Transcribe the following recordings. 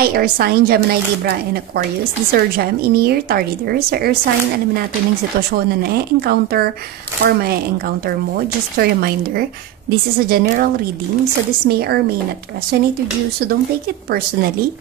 Hi, Air Sign, Gemini, Libra, and Aquarius. This is Gem, in-year targeter. Sa Air Sign, alamin natin ang sitwasyon na na-encounter or may-encounter mo. Just a reminder, this is a general reading, so this may or may not resonate with you, so don't take it personally.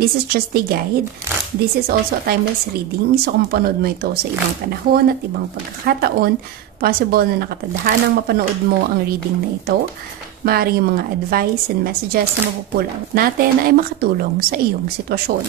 This is just a guide. This is also a timeless reading, so kung mapanood mo ito sa ibang panahon at ibang pagkakataon, possible na nakatadhanang mapanood mo ang reading na ito. Maaaring yung mga advice and messages na mapupull out natin ay makatulong sa iyong sitwasyon.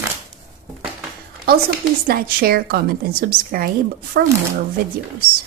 Also, please like, share, comment, and subscribe for more videos.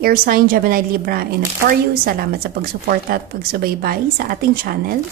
Air Sign, Gemini, Libra, and Aquarius, salamat sa pagsuporta at pagsubaybay sa ating channel.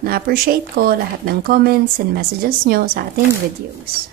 Na-appreciate ko lahat ng comments and messages nyo sa ating videos.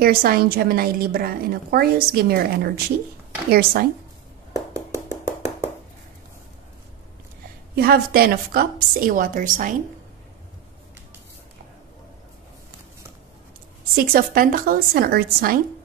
Air Sign, Gemini, Libra, and Aquarius, give me your energy. Air Sign. You have 10 of Cups, a water sign. 6 of Pentacles, an earth sign.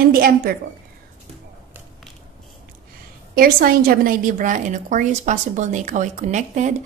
And the Emperor. Air sign, Gemini, Libra, and Aquarius, possible na ikaw ay connected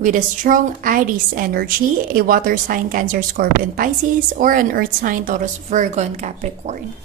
with a strong Aries energy, a water sign, Cancer, Scorpio, and Pisces, or an earth sign, Taurus, Virgo, and Capricorn.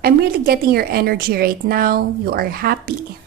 I'm really getting your energy right now. You are happy.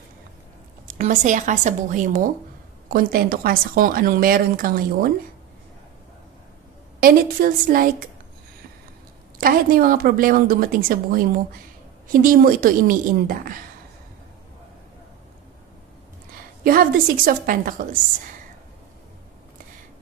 Masaya ka sa buhay mo, kontento ka sa kung anong meron ka ngayon. And it feels like, kahit na yung mga problemang dumating sa buhay mo, hindi mo ito iniinda. You have the 6 of Pentacles.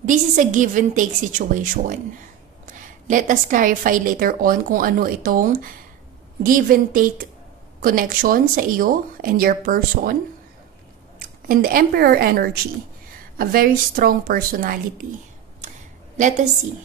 This is a give and take situation. Let us clarify later on kung ano itong give and take connection sa iyo and your person. And the Emperor energy, a very strong personality. Let us see.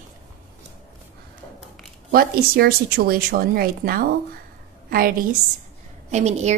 What is your situation right now? Air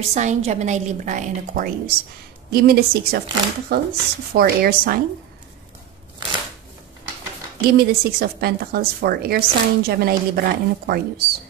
sign, Gemini, Libra, and Aquarius. Give me the 6 of Pentacles for air sign. Give me the 6 of Pentacles for air sign, Gemini, Libra, and Aquarius.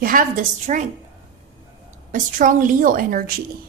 You have the Strength, a strong Leo energy.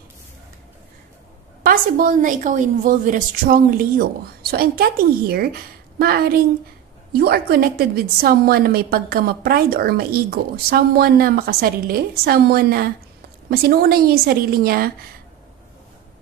Possible na ikaw involved with a strong Leo. So I'm getting here, maaring you are connected with someone na may pagka-ma-pride or ma-ego. Someone na makasarili, someone na masinuunan niya yung sarili niya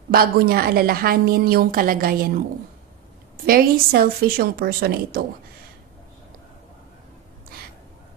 bago niya alalahanin yung kalagayan mo. Very selfish yung person na ito.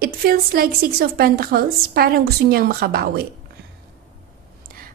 It feels like 6 of Pentacles, parang gusto niyang makabawi.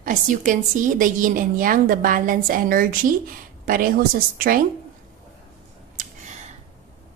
As you can see, the yin and yang, the balance energy, pareho sa strength.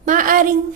Maaring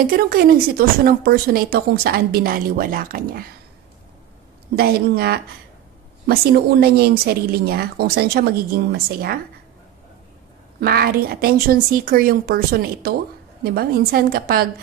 nagkaroon kayo ng sitwasyon ng person na ito kung saan binaliwala ka niya. Dahil nga, masinuunan niya yung sarili niya kung saan siya magiging masaya. Maaring attention seeker yung person na ito. Diba? Minsan kapag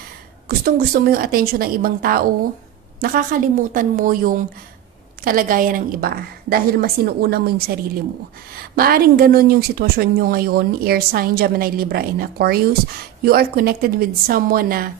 gustong-gusto mo yung attention ng ibang tao, nakakalimutan mo yung kalagayan ng iba dahil masinuuna mo yung sarili mo. Maaring ganun yung sitwasyon nyo ngayon, Air sign, Gemini, Libra, and Aquarius. You are connected with someone na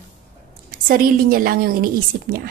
sarili niya lang yung iniisip niya.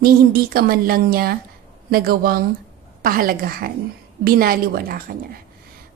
Ni hindi ka man lang niya nagawang pahalagahan. Binaliwala ka niya.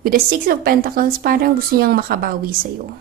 With the 6 of Pentacles, parang gusto niyang makabawi sa'yo.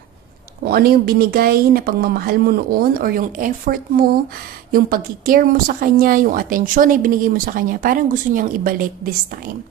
Kung ano yung binigay na pagmamahal mo noon or yung effort mo, yung pagkikare mo sa kanya, yung atensyon na ibinigay mo sa kanya, parang gusto niyang ibalik this time.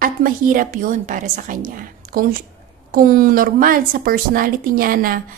At mahirap yun para sa kanya. Kung normal sa personality niya na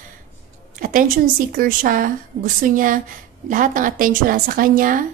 attention seeker siya, gusto niya lahat ng attention na sa kanya,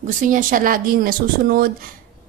gusto niya siya laging nasusunod,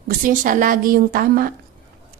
gusto niya siya lagi yung tama,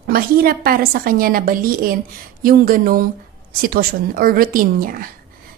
mahirap para sa kanya na baliin yung ganong sitwasyon or routine niya.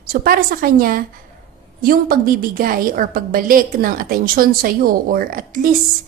So, para sa kanya, yung pagbibigay or pagbalik ng atensyon sa iyo or at least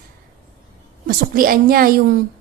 masuklian niya yung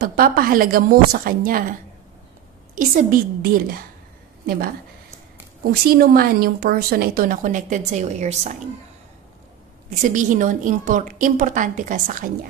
pagpapahalaga mo sa kanya is a big deal. Diba? Kung sino man yung person na ito na connected sa iyo, air sign. Ibig sabihin nun, importante ka sa kanya.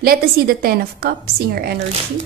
Let us see the 10 of Cups in your energy.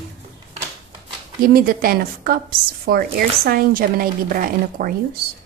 Give me the 10 of Cups for air sign, Gemini, Libra, and Aquarius.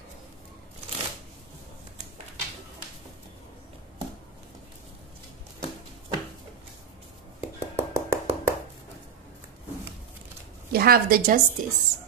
You have the Justice.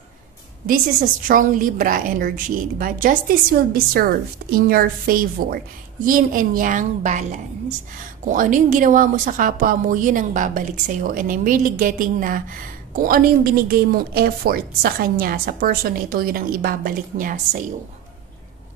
This is a strong Libra energy, diba? Justice will be served in your favor. Yin and yang balance. Kung ano yung ginawa mo sa kapwa mo, yun ang babalik sa'yo. And I'm really getting na kung ano yung binigay mong effort sa kanya, sa person na ito, yun ang ibabalik niya sa'yo.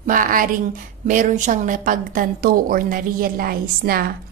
Maaaring meron siyang napagtanto or na-realize na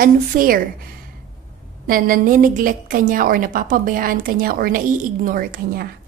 unfair, na nanineglect ka niya or napapabayaan ka niya or nai-ignore ka niya.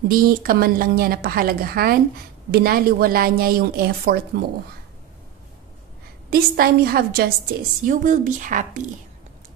Di ka man lang niya napahalagahan, binaliwala niya yung effort mo. This time you have Justice, you will be happy.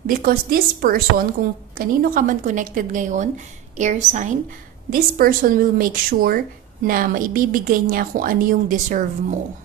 Because this person, kung kanino ka man connected ngayon, air sign, this person will make sure na maibibigay niya kung ano yung deserve mo.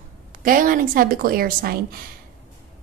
Kaya nga nagsabi ko air sign,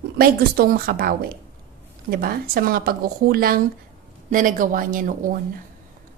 may gustong makabawi. 'Di ba? Sa mga pagkukulang na nagawa niya noon.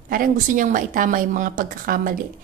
Parang gusto niyang maitama yung mga pagkakamali.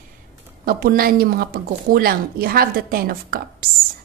Mapunan yung mga pagkukulang. You have the 10 of Cups.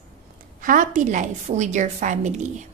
Happy life with your family.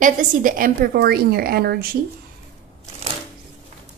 Let us see the Emperor in your energy.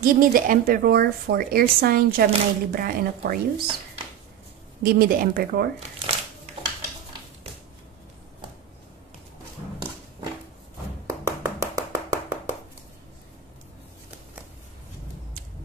Give me the Emperor for air sign, Gemini, Libra, and Aquarius. Give me the Emperor.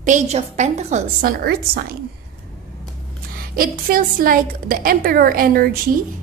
Page of Pentacles, an earth sign. It feels like the Emperor energy,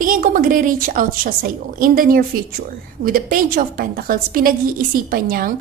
tingin ko magre-reach out siya sa'yo in the near future. With the Page of Pentacles, pinag-iisipan niyang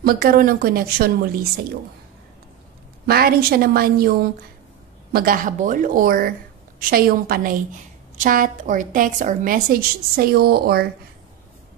magkaroon ng connection muli sa'yo. Maaring siya naman yung maghahabol or siya yung panay chat or text or message sa'yo or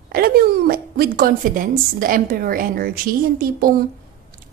alam yung with confidence, the Emperor energy, yung tipong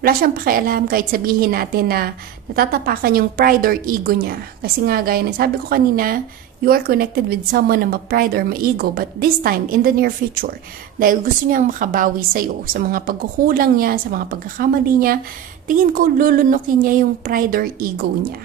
wala siyang pakialam kahit sabihin natin na natatapakan yung pride or ego niya. Kasi nga gaya na sabi ko kanina, you are connected with someone na ma-pride or ma-ego, but this time, in the near future, dahil gusto niyang makabawi sa'yo sa mga pagkukulang niya, sa mga pagkakamali niya, tingin ko lulunukin niya yung pride or ego niya.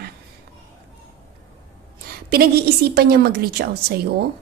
Pinag-iisipan niya mag-reach out sa'yo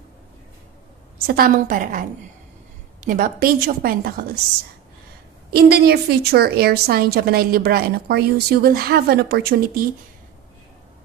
sa tamang paraan. Diba? Page of Pentacles. In the near future, air sign, Gemini, Libra, and Aquarius, you will have an opportunity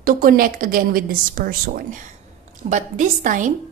to connect again with this person. But this time,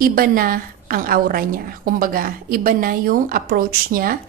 iba na ang aura niya. Kumbaga, iba na yung approach niya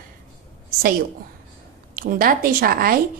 sa'yo. Kung dati siya ay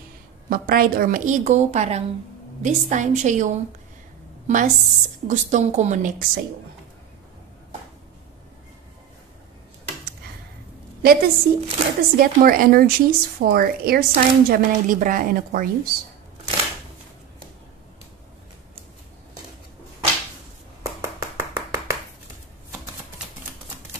ma-pride or ma-ego, parang this time siya yung mas gustong kumonek sa'yo. Let us get more energies for air sign, Gemini, Libra, and Aquarius.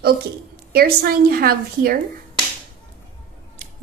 Okay, air sign you have here,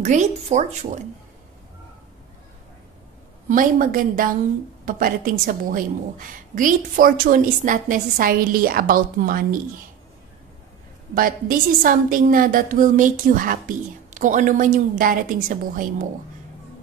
great fortune. May magandang paparating sa buhay mo. Great fortune is not necessarily about money. But this is something na that will make you happy. Kung ano man yung darating sa buhay mo.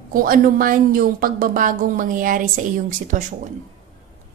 Kung ano man yung pagbabagong mangyayari sa iyong sitwasyon.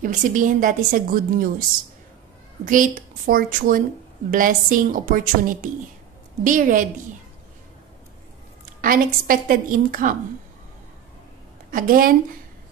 Ibig sabihin, that is a good news. Great fortune, blessing, opportunity. Be ready. Unexpected income. Again,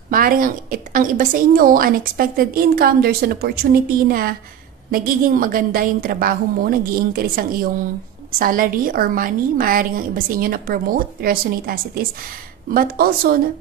maaaring ang iba sa inyo, unexpected income, there's an opportunity na nagiging maganda yung trabaho mo, nag-i-increase ang iyong salary or money. Maaaring ang iba sa inyo na promote, resonate as it is. But also,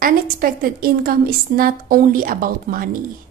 unexpected income is not only about money.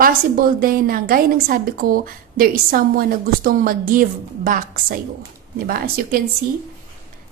Possible din na, gaya ng sabi ko, there is someone na gustong mag-give back sa'yo. Diba? As you can see,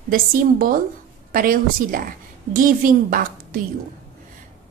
the symbol, pareho sila. Giving back to you.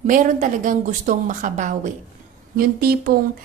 Meron talagang gustong makabawi. Yung tipong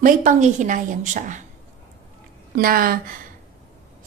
may panghihinayang siya. Na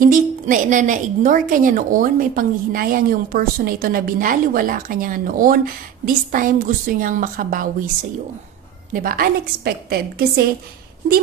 hindi na-ignore ka niya noon, may panghihinayang yung person na ito na binaliwala ka niya noon, this time gusto niyang makabawi sa iyo. 'Di ba? Unexpected kasi hindi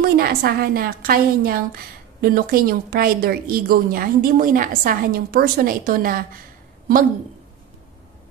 mo inaasahan na kaya niyang lunukin yung pride or ego niya. Hindi mo inaasahan yung person na ito na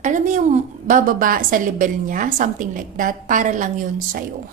alam mo yung bababa sa level niya, something like that, para lang yun sa'yo.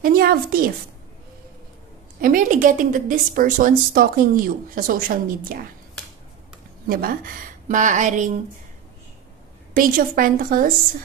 And you have teeth. I'm really getting that this person stalking you sa social media. Diba? Maaaring Page of Pentacles,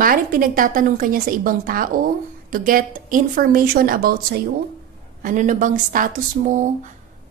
maaaring pinagtatanong ka niya sa ibang tao to get information about sa'yo. Ano na bang status mo?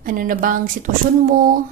Ano na bang sitwasyon mo?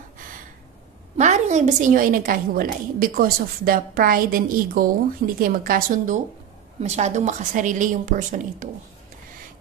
Maaaring ang iba sa inyo ay nagkahiwalay because of the pride and ego, hindi kayo magkasundo, masyadong makasarili yung person ito.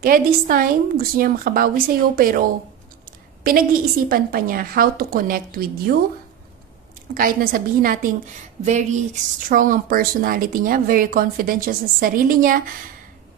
Kaya this time, gusto niya makabawi sa iyo pero pinag-iisipan pa niya how to connect with you. Kahit na sabihin nating very strong ang personality niya, very confident siya sa sarili niya,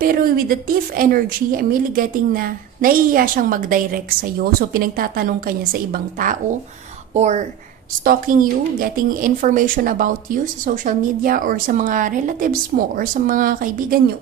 pero with the thief energy, I'm really getting na naiiya siyang mag-direct sa iyo. So pinagtatanong ka niya sa ibang tao or stalking you, getting information about you sa social media or sa mga relatives mo or sa mga kaibigan nyo.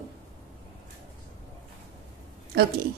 Okay.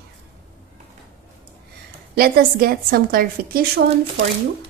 Let us get some clarification for you.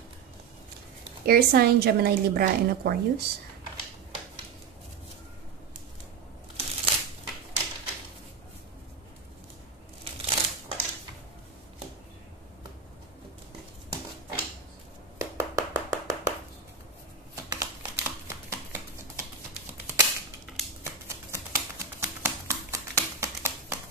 Air sign, Gemini, Libra, and Aquarius.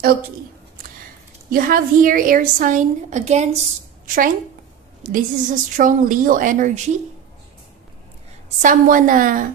Okay. You have here air sign, again, strength. This is a strong Leo energy. Someone na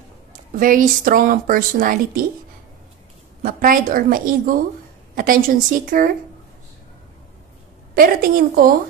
very strong ang personality. Ma-pride or ma-ego. Attention seeker. Pero tingin ko,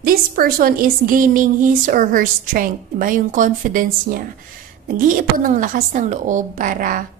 this person is gaining his or her strength. Diba? Yung confidence niya. Nag-iipon ng lakas ng loob para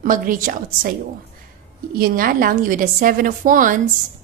mag-reach out sa'yo. Yun nga lang, with the 7 of Wands,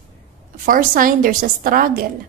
for sign, there's a struggle.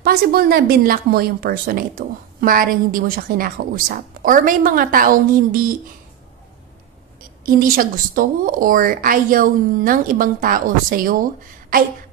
Possible na binlock mo yung person na ito. Maaaring hindi mo siya kinakausap. Or may mga taong hindi siya gusto or ayaw ng ibang tao sa'yo.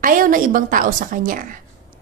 Ayaw ng ibang tao sa kanya.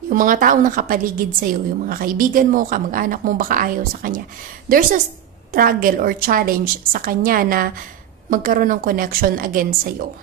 Yung mga taong nakapaligid sa'yo, yung mga kaibigan mo, kamag-anak mo, baka ayaw sa kanya. There's a struggle or challenge sa kanya na magkaroon ng connection again sa'yo.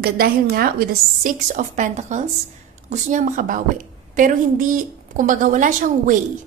Dahil nga, with the 6 of Pentacles, gusto niya makabawi. Pero hindi, kumbaga wala siyang way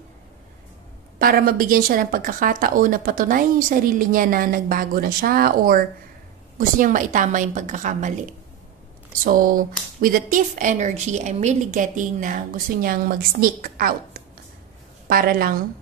para mabigyan siya ng pagkakataon na patunayan yung sarili niya na nagbago na siya or gusto niyang maitama yung pagkakamali. So, with the thief energy, I'm really getting na gusto niyang mag-sneak out para lang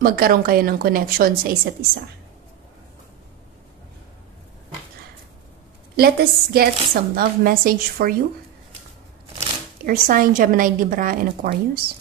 magkaroon kayo ng connection sa isa't isa. Let us get some love message for you. Air sign, Gemini, Libra, and Aquarius.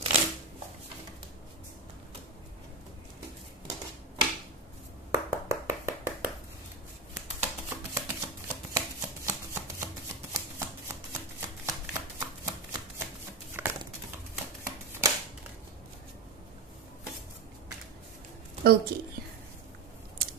Okay.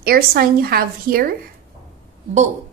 Air sign you have here, both.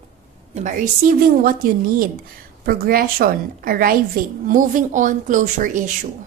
Diba? Receiving what you need, progression, arriving, moving on, closure issue.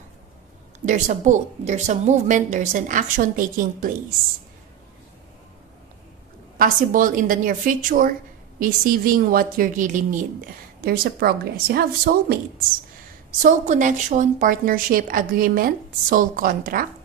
There's a both. There's a movement. There's an action taking place. Possible in the near future, receiving what you really need. There's a progress. You have soulmates. Soul connection, partnership, agreement, soul contract.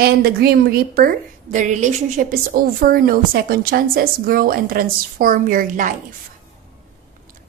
And the Grim Reaper, the relationship is over, no second chances, grow and transform your life.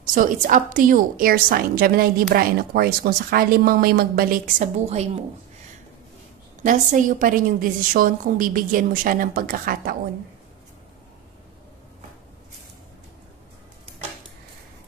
So, it's up to you, air sign, Gemini, Libra, and Aquarius, kung sakali mang may magbalik sa buhay mo. Nasa iyo pa rin yung desisyon kung bibigyan mo siya ng pagkakataon.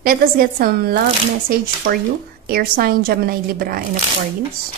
Let us get some love message for you, air sign, Gemini, Libra, and Aquarius.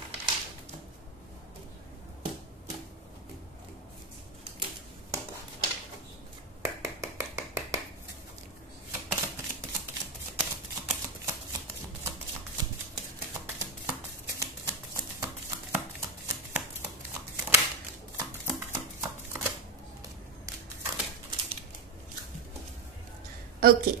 Okay.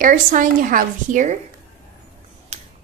Air sign you have here.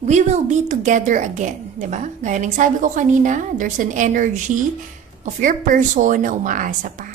We will be together again. Diba? Gaya ng sabi ko kanina, there's an energy of your person na umaasa pa.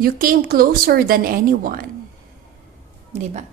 You came closer than anyone. Diba?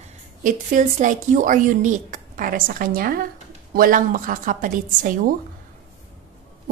It feels like you are unique para sa kanya. Walang makakapalit sa'yo.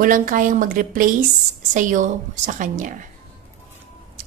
Walang kayang mag-replace sa'yo sa kanya.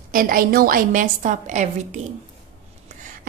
And I know I messed up everything.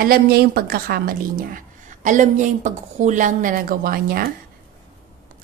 Alam niya yung pagkakamali niya. Alam niya yung pagkukulang na nagawa niya.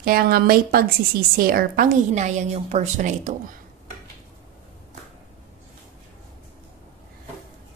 Kaya nga may pagsisisi or panghihinayang yung person na ito.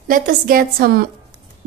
Let us get some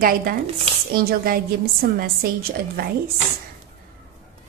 guidance. Angel guide, give me some message, advice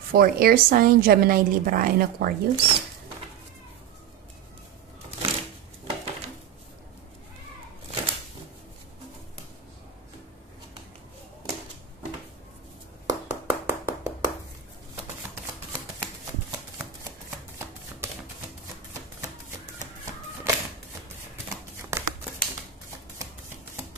for air sign, Gemini, Libra, and Aquarius.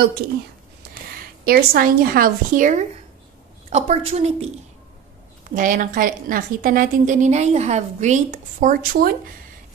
Okay. Air sign you have here, opportunity. Gaya ng nakita natin kanina, you have great fortune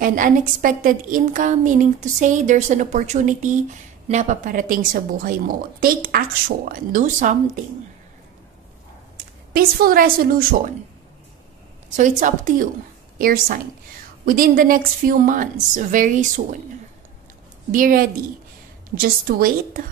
and unexpected income, meaning to say there's an opportunity na paparating sa buhay mo. Take action. Do something. Peaceful resolution. So it's up to you, air sign. Within the next few months, very soon. Be ready. Just wait.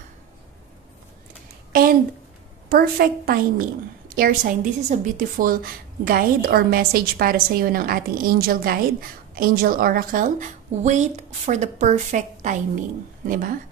And perfect timing. Air sign, this is a beautiful guide or message para sa iyo ng ating angel guide, angel oracle. Wait for the perfect timing. Diba?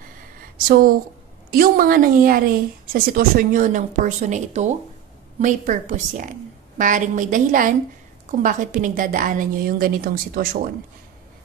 So, yung mga nangyayari sa sitwasyon nyo ng person na ito, may purpose yan. Maaring may dahilan kung bakit pinagdadaanan nyo yung ganitong sitwasyon.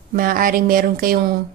Maaring meron kayong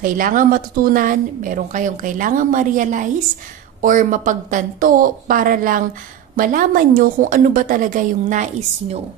kailangan matutunan, meron kayong kailangan ma-realize, or mapagtanto para lang malaman nyo kung ano ba talaga yung nais nyo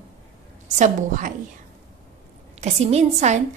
sa buhay. Kasi minsan,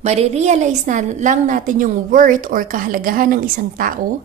marirealize na lang natin yung worth or kahalagahan ng isang tao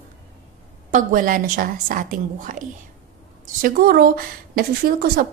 pag wala na siya sa ating buhay. Siguro, nafe-feel ko sa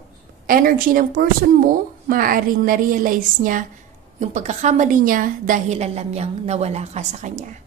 energy ng person mo, maaaring na-realize niya yung pagkakamali niya dahil alam niyang nawala ka sa kanya.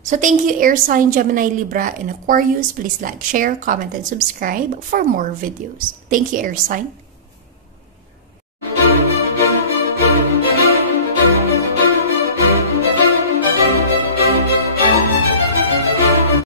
So thank you, air sign, Gemini, Libra, and Aquarius. Please like, share, comment, and subscribe for more videos. Thank you, air sign.